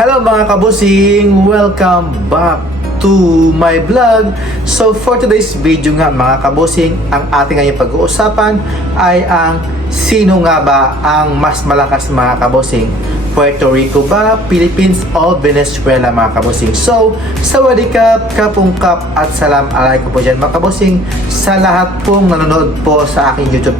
Hello mga kabusing! Welcome back to my vlog. So for today's video nga mga kabusing, ang ating ngayong pag-uusapan ay ang sino nga ba ang mas malakas mga kabusing? Puerto Rico ba, Philippines o Venezuela mga kabusing? So, sawadikap, kapungkap at salam alaikum po dyan mga kabusing sa lahat pong nanonood po sa aking YouTube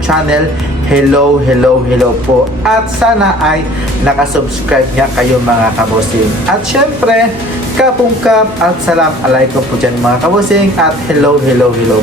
channel. Hello po at sana ay nakasubscribe nga kayo mga kabusing. At syempre, kapungkap at salam alaikum po dyan mga kabusing at hello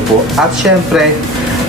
po. At syempre,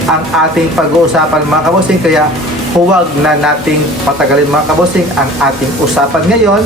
ang ating pag-uusapan mga kabusing, kaya huwag na nating patagalin mga kabusing ang ating usapan ngayon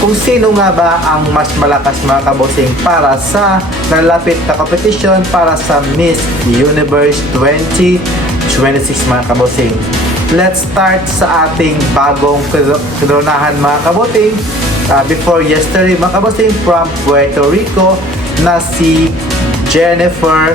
kung sino nga ba ang mas malakas mga kabusing para sa nalapit na competition para sa Miss Universe 2026 mga kabusing. Let's start sa ating bagong koronahan mga kabusing. Before yesterday mga kabusing, from Puerto Rico na si Jennifer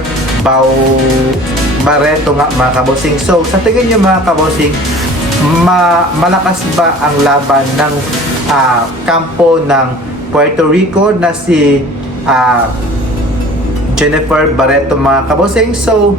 Barreto nga mga kabusing. So sa tingin nyo mga kabusing, malakas ba ang laban ng kampo ng Puerto Rico na si Jennifer Barreto mga kabusing? So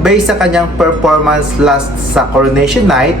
based sa kanyang performance last sa Coronation Night,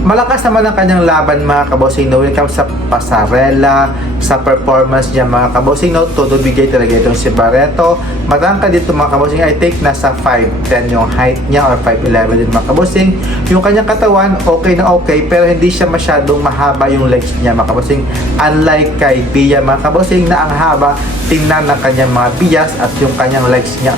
malakas naman ang kanyang laban mga kabosing no, when it comes sa pasarela, sa performance niya mga kabosing no, todo bigay talaga itong si Barreto. Matangkad dito mga kabosing, I think nasa 5'10 yung height niya or 5'11 din mga kabosing. Yung kanyang katawan okay na okay, pero hindi siya masyadong mahaba yung legs niya mga kabosing, unlike kay Bia mga kabosing na ang haba tingnan ng kanyang mga bias at yung kanyang legs niya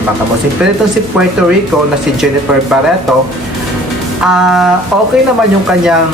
mga kabosing. Pero itong si Puerto Rico na si Jennifer Barreto, okay naman yung kanyang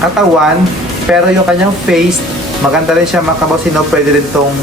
katawan, pero yung kanyang face, maganda rin siya mga kabosing no, pwede rin itong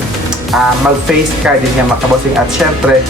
mag-face card din niya mga kabosing. At syempre,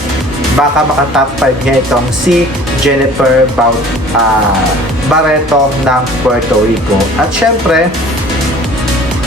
baka maka-top 5 niya itong si Jennifer Barreto ng Puerto Rico. At syempre,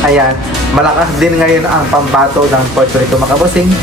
ayan, malakas din ngayon ang pambato ng Puerto Rico mga kabosing,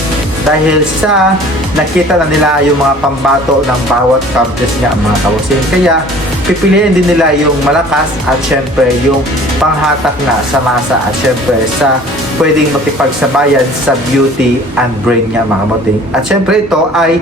dahil sa nakita na nila yung mga pambato ng bawat countries nga mga kabosing. Kaya pipiliin din nila yung malakas at syempre yung panghatak na sa masa at syempre sa pwedeng makipagsabayan sa beauty and brain nga mga kabosing. At syempre ito ay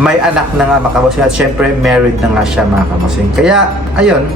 may anak na nga mga kabosing at syempre married na nga siya mga kabosing. Kaya ayun,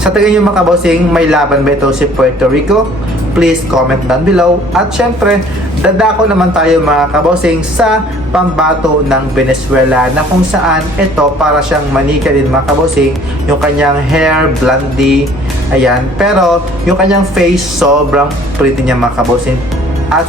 sa tingin nyo mga kabosing, may laban ba ito si Puerto Rico? Please comment down below. At syempre, dadako naman tayo mga kabosing sa pambato ng Venezuela na kung saan ito para siyang manika din mga kabosing. Yung kanyang hair, blondie, ayan. Pero yung kanyang face, sobrang pretty niya mga kabosing. At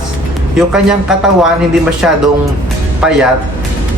yung kanyang katawan, hindi masyadong payat,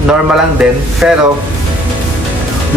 normal lang din. Pero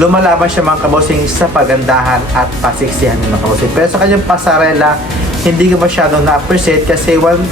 lumalaban siya mga kabosing sa pagandahan at pasiksihan ng mga kabosing. Pero sa kanyang pasarela, hindi ko masyadong na-appreciate kasi once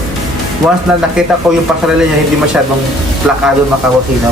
na nakita ko yung pasarela niya, hindi masyadong plakado mga kabosing no?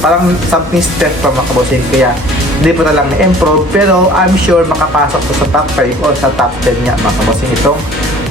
Parang something stiff pa mga kabosing, kaya hindi pa talang na-improve. Pero I'm sure makapasok ko sa top 5 o sa top 10 niya mga kabosing itong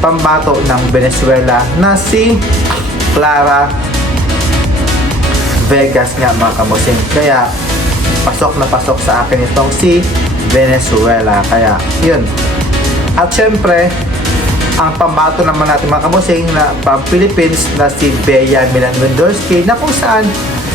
pambato ng Venezuela na si Clara Vegas nga mga kabosing. Kaya pasok na pasok sa akin itong si Venezuela. Kaya yun. At syempre, ang pambato naman natin mga kabosing na from Philippines na si Bea Milan-Wendorski, na kung saan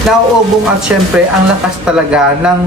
nauubong at syempre ang lakas talaga ng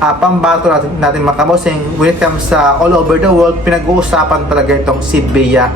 pambato natin mga kabosing when it comes sa all over the world. Pinag-uusapan talaga itong si Bea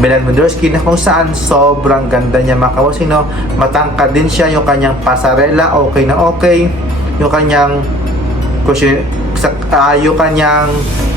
Milan-Wendorski na kung saan sobrang ganda niya mga kabosing no? Matangkad din siya, yung kanyang pasarela okay na okay, yung kanyang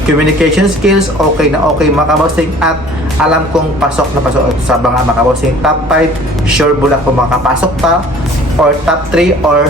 communication skills okay na okay mga kabosing. At alam kong pasok na pasok sa mga kabosing top 5, sure bulak kung makapasok pa or top 3 or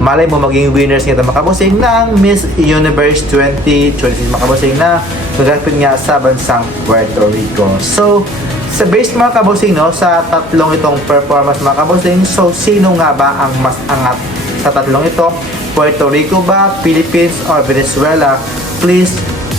malay mo maging winners nito mga kabosing ng Miss Universe 2026 mga kabosing na magagapit nga sa bansang Puerto Rico. So sa base mga kabosing no, sa tatlong itong performance mga kabosing, so sino nga ba ang mas angat sa tatlong ito? Puerto Rico ba, Philippines or Venezuela? Please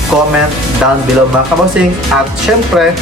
comment down below mga kabosing. At syempre,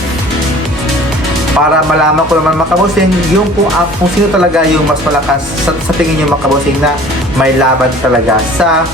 para malaman ko naman mga kabosing yung kung sino talaga yung mas malakas sa tingin nyo mga kabosing na may laban talaga sa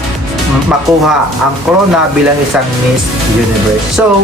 makuha ang corona bilang isang Miss Universe. So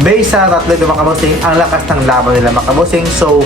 based sa tatlo ito mga kabosing, ang lakas ng laban nila mga kabosing. So,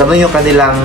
ganun yung kanilang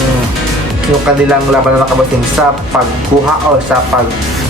laban ng mga kabosing sa pagkuha o sa pag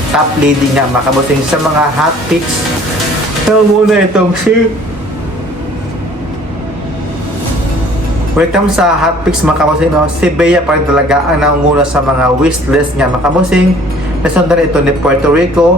top leading nga mga kabosing sa mga hot picks. So, muna itong when it comes sa hot picks mga kabosing, no, si Bea pa rin talaga ang nangunguna sa mga wishlist nga mga kabosing. Nasundan ito ni Puerto Rico,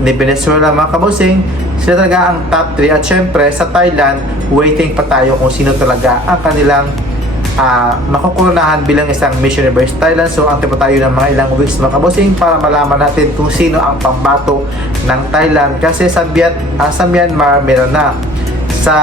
ni Venezuela mga kabosing. Sila talaga ang top 3 at syempre sa Thailand, waiting pa tayo kung sino talaga ang kanilang makukunahan bilang isang Miss Universe Thailand. So antay pa tayo ng mga ilang weeks mga kabosing para malaman natin kung sino ang pambato ng Thailand. Kasi sa Myanmar meron na, sa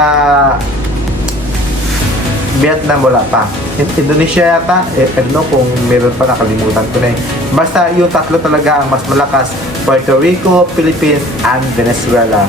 Vietnam wala pa, Indonesia yata, I don't know kung meron pa, nakalimutan ko na eh. Basta yung tatlo talaga ang mas malakas, Puerto Rico, Philippines, and Venezuela.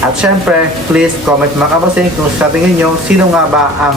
At syempre, please comment mga kabosing kung sa tingin nyo, sino nga ba ang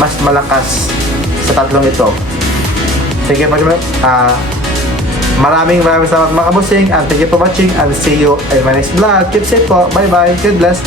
mas malakas sa tatlong ito. Sige, maraming salamat mga kabosing, and thank you for watching, and see you in my next vlog. Keep safe po, bye bye, God bless.